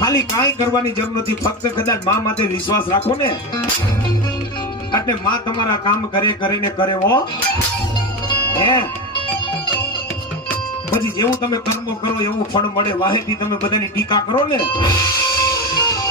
ખાલી કાંઈ કરવાની જરૂર નથી, ફક્ત કદાચ માં માથે વિશ્વાસ રાખો ને એટલે માં તમારા કામ કરે ને કરે હો હે। પછી જેવું તમે કર્મો કરો એવું ફળ મળે। વાહેથી તમે બધાની ટીકા કરો ને,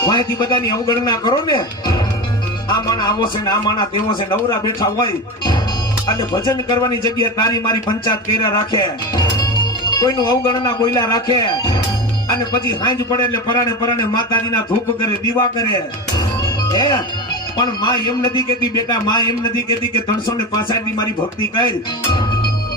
વાહેથી બધાની અવગણના કરો ને, આ માણા આવો છે ને આ માણા તેવો છે, નવરા બેઠા હોય અને ભજન કરવાની જગ્યાએ તારી મારી પંચાયત કર્યા રાખે, કોઈનું અવગણના બોલ્યા રાખે અને પછી હાંજ પડે એટલે પરાણે માતાજીના ધૂપ કરે, દીવા કરે હે। પણ માં એમ નથી કહેતી બેટા, માં એમ નથી કહેતી કે 365 ની મારી ભક્તિ કર,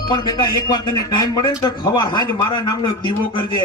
પણ બેટા એકવાર તને ટાઈમ મળે ને તો હવાર હાંજ મારા નામનો એક દીવો કરજે।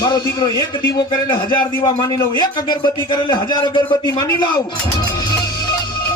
મારો દીકરો એક દીવો કરે એટલે 1000 દીવા માની લઉં, એક અગરબત્તી કરે એટલે 1000 અગરબત્તી માની લઉં।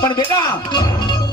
પણ બેટા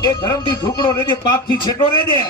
એ ધર્મથી ઢુકડો રહેજે, પાપથી છેટો રહેજે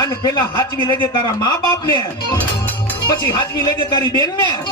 અને પેલા હાચવી લેજે તારા મા બાપ ને, પછી હાચવી લેજે તારી બેન ને।